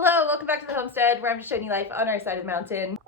Hello, welcome back to the Homestead, where I'm just showing you life on our side of the mountain.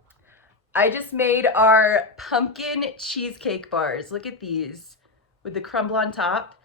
I just made our pumpkin cheesecake bars. Look at these with the crumble on top.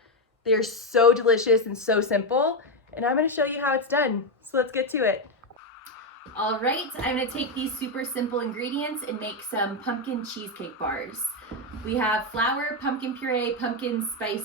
They're so delicious and so simple, and I'm going to show you how it's done. So let's get to it. All right, I'm going to take these super simple ingredients and make some pumpkin cheesecake bars. We have flour, pumpkin puree, pumpkin spice,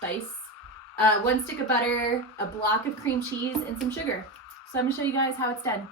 1 stick of butter, a block of cream cheese, and some sugar. So I'm gonna show you guys how it's done.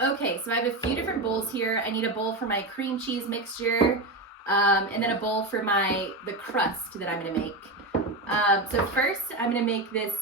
Okay, so I have a few different bowls here. I need a bowl for my cream cheese mixture, and then a bowl for the crust that I'm gonna make. So first, I'm gonna make this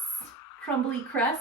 crumbly crust,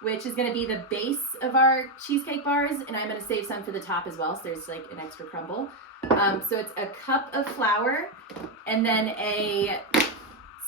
which is gonna be the base of our cheesecake bars, and I'm gonna save some for the top as well, so there's like an extra crumble. So it's a cup of flour, and then a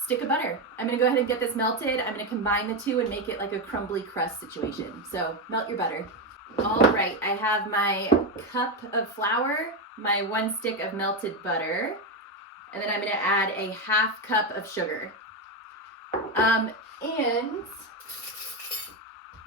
stick of butter. I'm gonna go ahead and get this melted. I'm gonna combine the two and make it like a crumbly crust situation. So melt your butter. All right, I have my cup of flour, my 1 stick of melted butter, and then I'm gonna add a 1/2 cup of sugar. And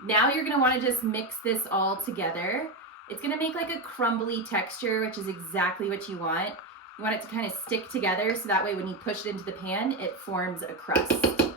now you're gonna wanna just mix this all together. It's gonna make like a crumbly texture, which is exactly what you want. You want it to kind of stick together so that way when you push it into the pan, it forms a crust. And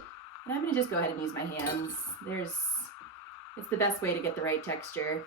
I'm gonna just go ahead and use my hands. It's the best way to get the right texture.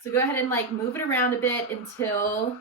So go ahead and like move it around a bit until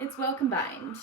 it's well combined.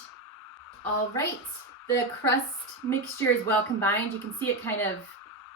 All right, the crust mixture is well combined. You can see it kind of,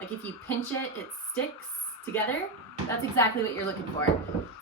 like if you pinch it, it sticks together. That's exactly what you're looking for.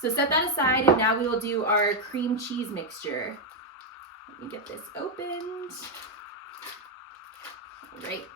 So set that aside, and now we will do our cream cheese mixture. Let me get this opened. All right.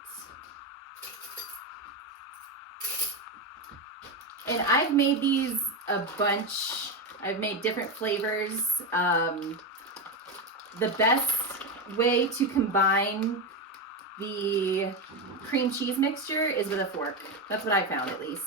And I've made these a bunch. I've made different flavors. The best way to combine the cream cheese mixture is with a fork. That's what I found, at least.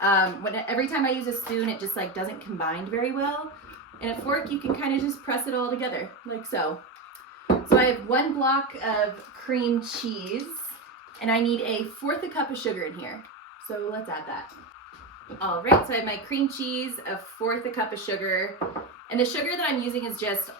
Every time I use a spoon, it just like doesn't combine very well. And a fork, you can kind of just press it all together, like so. So I have 1 block of cream cheese, and I need a 1/4 cup of sugar in here. So let's add that. All right, so I have my cream cheese, a 1/4 cup of sugar, and the sugar that I'm using is just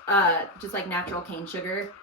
like natural cane sugar.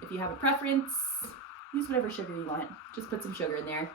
If you have a preference, use whatever sugar you want. Just put some sugar in there.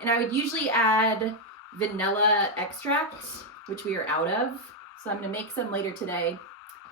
And I would usually add vanilla extract, which we are out of. So I'm gonna make some later today.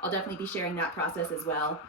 I'll definitely be sharing that process as well.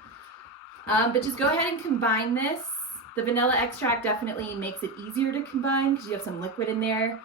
But just go ahead and combine this. The vanilla extract definitely makes it easier to combine because you have some liquid in there.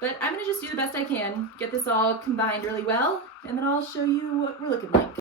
But I'm gonna just do the best I can, get this all combined really well, and then I'll show you what we're looking like.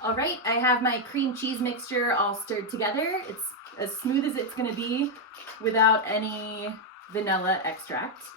All right, I have my cream cheese mixture all stirred together. It's as smooth as it's gonna be without any vanilla extract.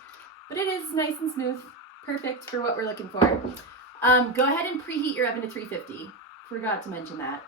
But it is nice and smooth, perfect for what we're looking for. Go ahead and preheat your oven to 350. Forgot to mention that.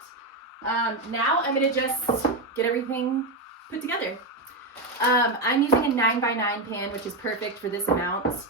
Now I'm gonna just get everything put together. I'm using a 9x9 pan, which is perfect for this amount.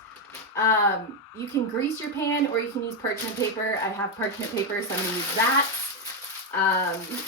You can grease your pan or you can use parchment paper. I have parchment paper, so I'm gonna use that.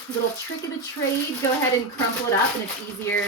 Little trick of the trade, go ahead and crumple it up and it's easier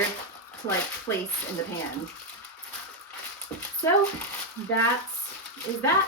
to like place in the pan. So that is that.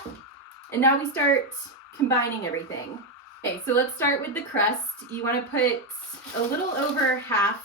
And now we start combining everything. Okay, so let's start with the crust. You want to put a little over 1/2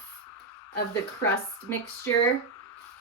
of the crust mixture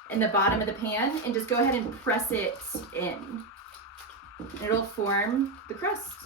in the bottom of the pan and just go ahead and press it in. And it'll form the crust.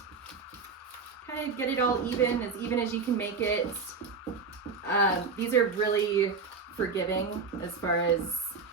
Kind of get it all even as you can make it. These are really forgiving as far as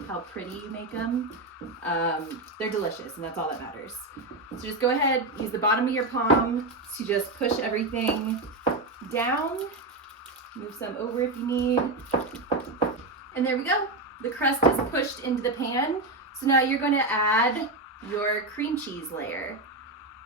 how pretty you make them. They're delicious, and that's all that matters. So just go ahead, use the bottom of your palm to just push everything down. Move some over if you need. And there we go. The crust is pushed into the pan. So now you're going to add your cream cheese layer.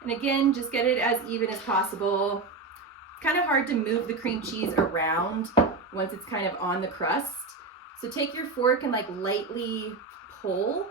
And again, just get it as even as possible. It's kind of hard to move the cream cheese around once it's kind of on the crust. So take your fork and like lightly pull.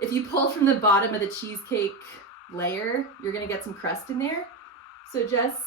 If you pull from the bottom of the cheesecake layer, you're gonna get some crust in there. So just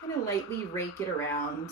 kind of lightly rake it around.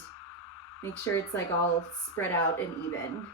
Make sure it's like all spread out and even.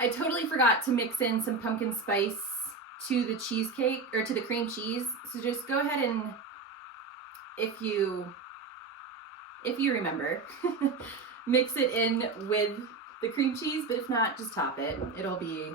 I totally forgot to mix in some pumpkin spice to the cheesecake or to the cream cheese. So just go ahead and, if you remember, mix it in with the cream cheese, but if not, just top it. It'll be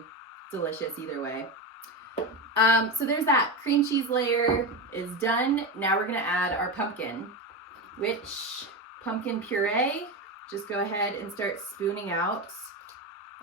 delicious either way. So there's that. Cream cheese layer is done. Now we're gonna add our pumpkin, which pumpkin puree, just go ahead and start spooning out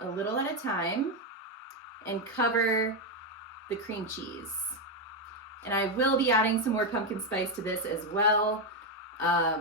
a little at a time and cover the cream cheese. And I will be adding some more pumpkin spice to this as well. I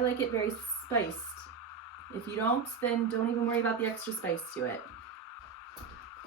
like it very spiced. If you don't, then don't even worry about the extra spice to it.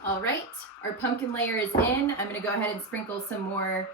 All right, our pumpkin layer is in. I'm gonna go ahead and sprinkle some more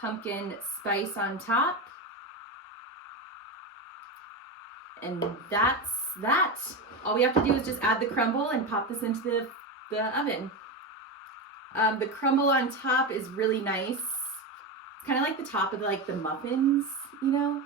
pumpkin spice on top. And that's that. All we have to do is just add the crumble and pop this into the oven. The crumble on top is really nice. It's kind of like the top of like the muffins, you know?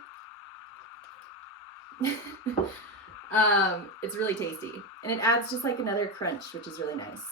It's really tasty. And it adds just like another crunch, which is really nice.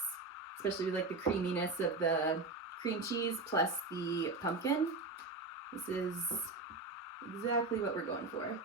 Especially with like the creaminess of the cream cheese plus the pumpkin. This is exactly what we're going for.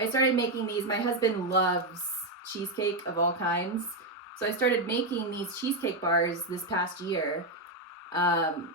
I started making these. My husband loves cheesecake of all kinds. So I started making these cheesecake bars this past year. And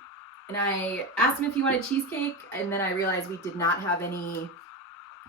I asked him if he wanted cheesecake, and then I realized we did not have any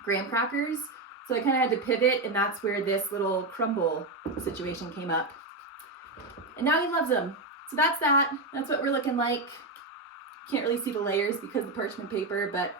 graham crackers. So I kind of had to pivot, and that's where this little crumble situation came up. And now he loves them. So that's that. That's what we're looking like. Can't really see the layers because of the parchment paper, but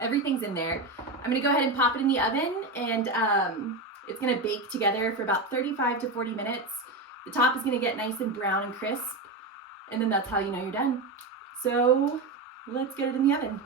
everything's in there. I'm gonna go ahead and pop it in the oven, and it's gonna bake together for about 35 to 40 minutes. The top is gonna get nice and brown and crisp, and then that's how you know you're done. So let's get it in the oven.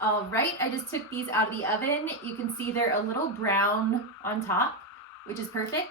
All right, I just took these out of the oven. You can see they're a little brown on top, which is perfect.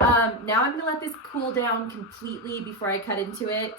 Now I'm gonna let this cool down completely before I cut into it.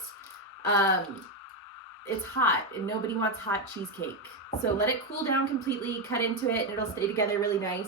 It's hot, and nobody wants hot cheesecake. So let it cool down completely, cut into it, and it'll stay together really nice.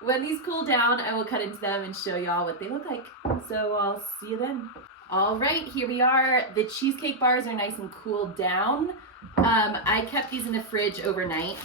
When these cool down, I will cut into them and show y'all what they look like. So I'll see you then. All right, here we are. The cheesecake bars are nice and cooled down. I kept these in the fridge overnight.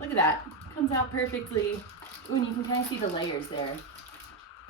Look at that, comes out perfectly. Ooh, and you can kind of see the layers there.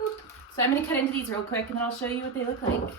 Boop. So I'm gonna cut into these real quick, and then I'll show you what they look like.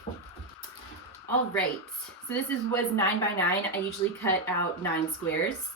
All right, so this was 9 by 9. I usually cut out 9 squares.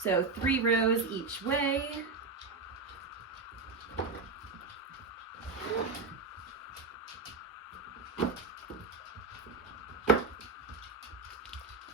So 3 rows each way.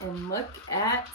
And look at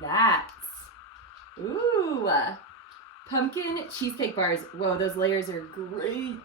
that. Ooh, pumpkin cheesecake bars. Whoa, those layers are great.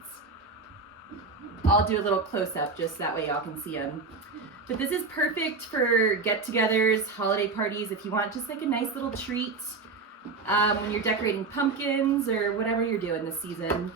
I'll do a little close-up just that way y'all can see them. But this is perfect for get-togethers, holiday parties, if you want just like a nice little treat when you're decorating pumpkins or whatever you're doing this season.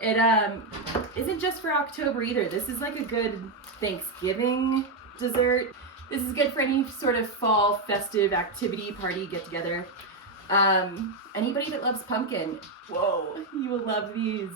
It isn't just for October either. This is like a good Thanksgiving dessert. This is good for any sort of fall festive activity, party, get-together. Anybody that loves pumpkin, whoa, you will love these.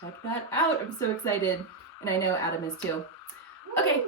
Check that out. I'm so excited. And I know Adam is too. Okay,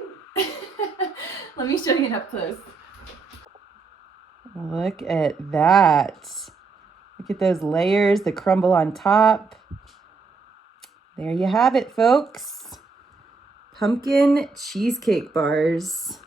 let me show you an up close. Look at that. Look at those layers, the crumble on top. There you have it, folks. Pumpkin cheesecake bars.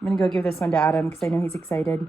I'm gonna go give this one to Adam because I know he's excited.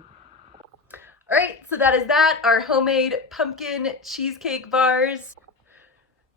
All right, so that is that, our homemade pumpkin cheesecake bars.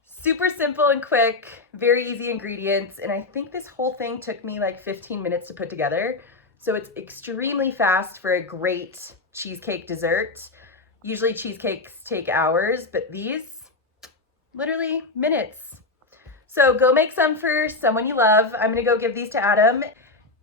Super simple and quick, very easy ingredients, and I think this whole thing took me like 15 minutes to put together. So it's extremely fast for a great cheesecake dessert. Usually cheesecakes take hours, but these, literally minutes. So go make some for someone you love. I'm gonna go give these to Adam.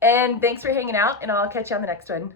And thanks for hanging out, and I'll catch you on the next one.